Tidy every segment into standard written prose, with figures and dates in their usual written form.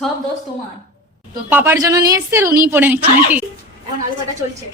সব দোষ তোমার। তো পাপার জন্য নিয়ে এসছে আর উনিই পড়ে নিচ্ছে নাকি? এখন আলু কাটা চলছে।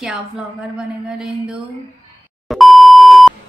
क्या व्लॉगर बनेगा रेंदू।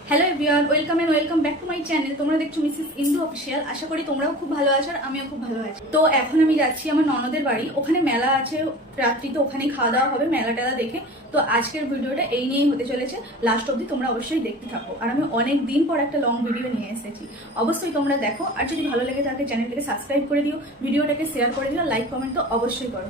Hello everyone, welcome and welcome back to my channel. তোমরা দেখছো মিসেস ইন্দু অফিসিয়াল। আশা করি তোমরাও খুব ভালো আছো আর আমিও খুব ভালো আছি। তো এখন আমি যাচ্ছি আমার ননদের বাড়ি, ওখানে মেলা আছে রাত্রি, তো ওখানেই খাওয়া দাওয়া হবে মেলা টেলা দেখে। তো আজকের ভিডিওটা এই নিয়েই হতে চলেছে, লাস্ট অবধি তোমরা অবশ্যই দেখতে থাকো। আর আমি অনেক দিন পর একটা লং ভিডিও নিয়ে এসেছি, অবশ্যই তোমরা দেখো। আর যদি ভালো লেগে থাকে চ্যানেলটাকে সাবস্ক্রাইব করে দিও, ভিডিওটাকে শেয়ার করে দিও, লাইক কমেন্ট তো অবশ্যই করো।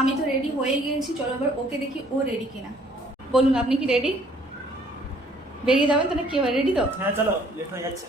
আমি তো রেডি হয়ে গিয়েছি, চলো এবার ওকে দেখি ও রেডি কিনা। বলুন আপনি কি রেডি? বেরিয়ে যাবেন তো না? কি রেডি তো? হ্যাঁ চলো, লেট হয়ে যাচ্ছে।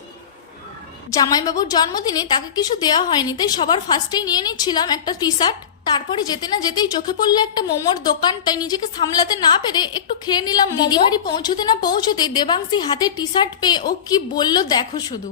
জামাইবাবুর জন্মদিনে তাকে কিছু দেওয়া হয়নি, তাই সবার ফার্স্টেই নিয়ে নিচ্ছিলাম একটা টি শার্ট। তারপরে যেতে না যেতেই চোখে পড়লো একটা মোমোর দোকান, তাই নিজেকে সামলাতে না পেরে একটু খেয়ে নিলাম। দিদি বাড়ি পৌঁছতে না পৌঁছতেই দেবাংশী হাতে টি শার্ট পেয়ে ও কি বললো দেখো শুধু।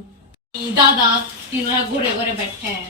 दादा तीनों घोड़े घोड़े बैठे हैं,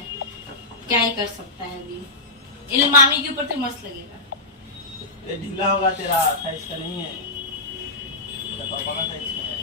क्या ही कर सकता है अभी। इन मामी के ऊपर तो मस्त लगेगा। ये ढीला होगा तेरा, साइज का नहीं है, तेरा पापा का साइज का है।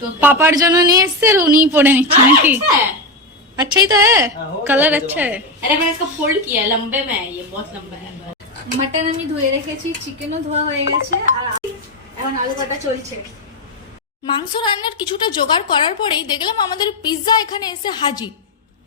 तो পাপার জন্য নিয়ে এসছে আর উনিই পড়ে নিচ্ছে हाँ, নাকি? अच्छा है। अच्छाई तो है, कलर अच्छा है। अरे मैंने इसको फोल्ड किया है, लंबे में है, ये बहुत लंबा है। মাটন আমি ধুয়ে রেখেছি, চিকেনও ধোয়া হয়ে গেছে, আর এখন আলু কাটা চলছে। মাংস রান্নার কিছুটা জোগাড় করার পরেই দেখলাম আমাদের পিৎজা এখানে এসে হাজির।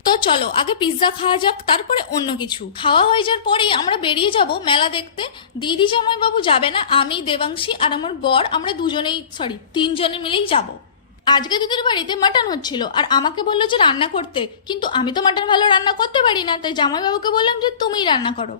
তো চলো আগে পিৎজা খাওয়া যাক, তারপরে অন্য কিছু। খাওয়া হয়ে যাওয়ার পরেই আমরা বেরিয়ে যাব মেলা দেখতে। দিদি জামাইবাবু যাবে না, আমি, দেবাংশী আর আমার বর, আমরা তিনজনে মিলেই যাব। আজকে দিদির বাড়িতে মাটন হচ্ছিল আর আমাকে বললো যে রান্না করতে, কিন্তু আমি তো মাটন ভালো রান্না করতে পারি না, তাই জামাইবাবুকে বললাম যে তুমিই রান্না করো।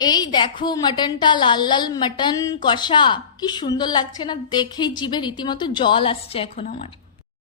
এই দেখো মাটনটা, লাল লাল মাটন কষা, কি সুন্দর লাগছে না, দেখেই জিভে রীতিমতো জল আসছে এখন আমার।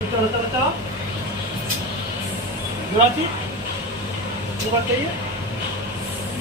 चलो चलो चलो, गुलाटी गुलाटी चाहिए।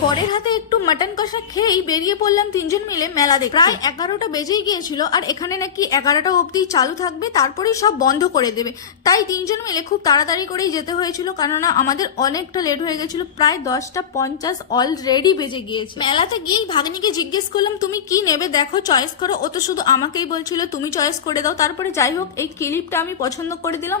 পরের হাতে একটু মাটন কষা খেয়েই বেরিয়ে পড়লাম তিনজন মিলে মেলা দেখতে। প্রায় 11টা বেজেই গিয়েছিল আর এখানে নাকি 11টা অবধি চালু থাকবে, তারপরেই সব বন্ধ করে দেবে। তাই তিনজন মিলে খুব তাড়াতাড়ি করেই যেতে হয়েছিল, কেননা আমাদের অনেকটা লেট হয়ে গেছিল। প্রায় 10:50 অলরেডি বেজে গিয়েছে। মেলাতে গিয়েই ভাগ্নিকে জিজ্ঞেস করলাম তুমি কি নেবে, দেখো চয়েস করো। ও তো শুধু আমাকেই বলছিল তুমি চয়েস করে দাও। তারপরে যাই হোক এই ক্লিপটা আমি পছন্দ করে দিলাম,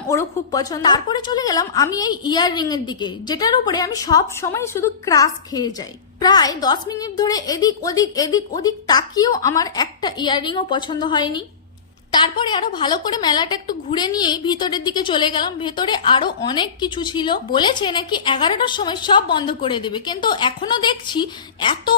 ওরও খুব পছন্দ। তারপরে চলে গেলাম আমি এই ইয়াররিং এর দিকে, যেটার উপরে আমি সব সময় শুধু ক্রাশ খেয়ে যাই। প্রায় 10 মিনিট ধরে এদিক ওদিক তাকিয়েও আমার একটা ইয়াররিংও পছন্দ হয়নি। তারপরে আরো ভালো করে মেলাটা একটু ঘুরে নিয়েই ভিতরের দিকে চলে গেলাম। ভেতরে আরো অনেক কিছু ছিল, বলেছে নাকি 11টার সময় সব বন্ধ করে দেবে, কিন্তু এখনো দেখছি এত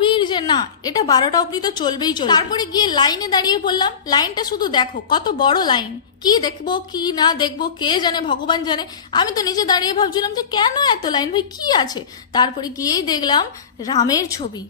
ভিড় যে না, এটা 12টা অবধি তো চলবেই চলবে। তারপরে গিয়ে লাইনে দাঁড়িয়ে পড়লাম। লাইনটা শুধু দেখো কত বড় লাইন, কি দেখবো কি না দেখবো কে জানে, ভগবান জানে। আমি তো নিচে দাঁড়িয়ে ভাবছিলাম যে কেন এত লাইন, ভাই কি আছে। তারপরে গিয়েই দেখলাম রামের ছবি।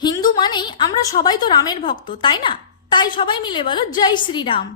হিন্দু মানেই আমরা সবাই তো রামের ভক্ত, তাই না? তাই সবাই মিলে বলো জয় শ্রীরাম।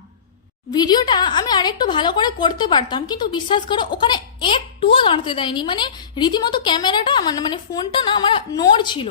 ভিডিওটা আমি আরেকটু ভালো করে করতে পারতাম, কিন্তু বিশ্বাস করো ওখানে একটুও দাঁড়াতে দেয়নি। মানে রীতিমতো ক্যামেরাটা আমার মানে ফোনটা না আমার নড়ছিল,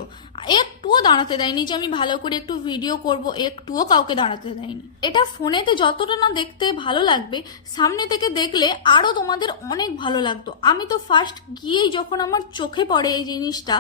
একটুও দাঁড়াতে দেয়নি যে আমি ভালো করে একটু ভিডিও করব, একটুও কাউকে দাঁড়াতে দেয়নি। এটা ফোনেতে যতটা না দেখতে ভালো লাগবে, সামনে থেকে দেখলে আরো তোমাদের অনেক ভালো লাগতো। আমি তো ফার্স্ট গিয়েই যখন আমার চোখে পড়ে এই জিনিসটা,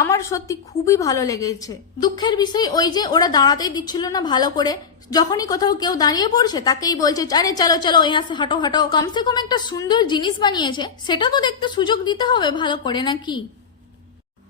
আমার সত্যি খুবই ভালো লেগেছে। দুঃখের বিষয় ওই যে ওরা দাঁড়াতেই দিচ্ছিল না ভালো করে। যখনই কোথাও কেউ দাঁড়িয়ে পড়ছে তাকেই বলছে আরে চলো চলো यहाँ से हटो हटो। কমসে কম একটা সুন্দর জিনিস বানিয়েছে, সেটা তো দেখতে সুযোগ দিতে হবে ভালো করে, নাকি?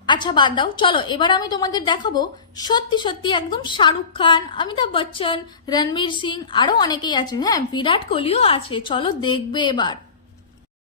আচ্ছা বাদ দাও, চলো এবার আমি তোমাদের দেখাবো সত্যি একদম শাহরুখ খান, অমিতাভ বচ্চন, রণবীর সিং, আরো অনেকেই আছে। হ্যাঁ, বিরাট কোহলিও আছে, চলো দেখবে এবার।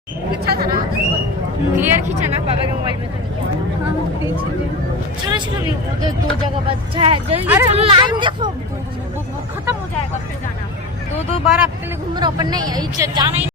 अच्छा था ना, क्लियर खींचा ना पापा के मोबाइल में तो नहीं किया। चलो चलो उधर 2 जगह बस है, जल्दी चलो। लाइन देखो खत्म हो जाएगा, फिर जाना 2 बार आपके लिए घूम रहा, पर नहीं जाना ही।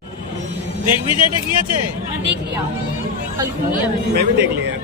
देख भी जेटे किया छे, मैं देख लिया, कल घूम लिया मैं भी देख लिया।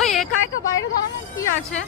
ওই একা একা বাইরে দাঁড়ানোর কি আছে?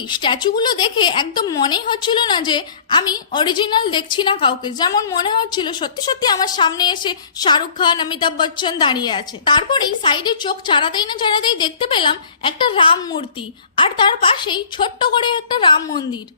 সত্যি স্ট্যাচুগুলো দেখে একদম মনেই হচ্ছিল না যে আমি অরিজিনাল দেখছি না কাউকে, যেমন মনে হচ্ছিল সত্যি সত্যি আমার সামনে এসে শাহরুখ খান, অমিতাভ বচ্চন দাঁড়িয়ে আছে। তারপরেই সাইডে চোখ চাড়াতেই না চাড়াতেই দেখতে পেলাম একটা রাম মূর্তি, আর তার পাশেই ছোট্ট করে একটা রাম মন্দির।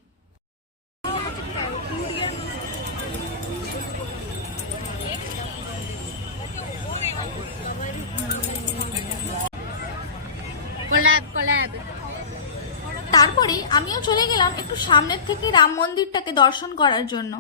कोलैब তারপরেই আমিও চলে গেলাম একটু সামনের থেকে রাম মন্দিরটাকে দর্শন করার জন্য।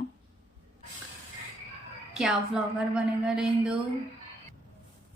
क्या व्लॉगर बनेगा रे इंदु,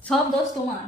সব দোষ তোমার।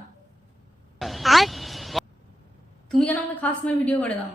তুমি কেন আমাকে খাওয়ার সময় ভিডিও করে দাও?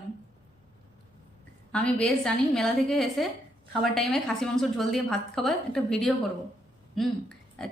আমি বেশ জানি মেলা থেকে এসে খাবার টাইমে খাসি মাংস ঝোল দিয়ে ভাত খাবার একটা ভিডিও করব।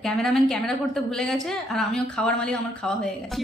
ক্যামেরাম্যান ক্যামেরা করতে ভুলে গেছে, আর আমিও খাওয়ার মালিক, আমার খাওয়া হয়ে গেছে।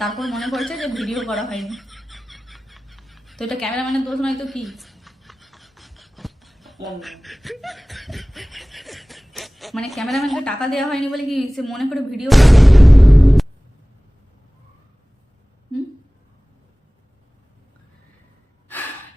তারপর মনে পড়ছে যে ভিডিও করা হয়নি। তো এটা ক্যামেরাম্যানের দোষ নয় তো কি? মানে ক্যামেরাম্যানকে টাকা দেওয়া হয়নি বলে কি সে মনে করে ভিডিও?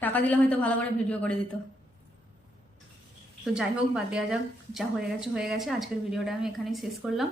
টাকা দিলে হয়তো ভালো করে ভিডিও করে দিত। তো যাই হোক, বাদ দেওয়া যাক, যা হয়ে গেছে হয়ে গেছে। আজকের ভিডিওটা আমি এখানেই শেষ করলাম।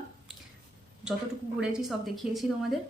যতটুকু ঘুরেছি সব দেখিয়েছি তোমাদের।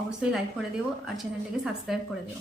অবশ্যই লাইক করে দিও আর চ্যানেলটাকে সাবস্ক্রাইব করে দিও।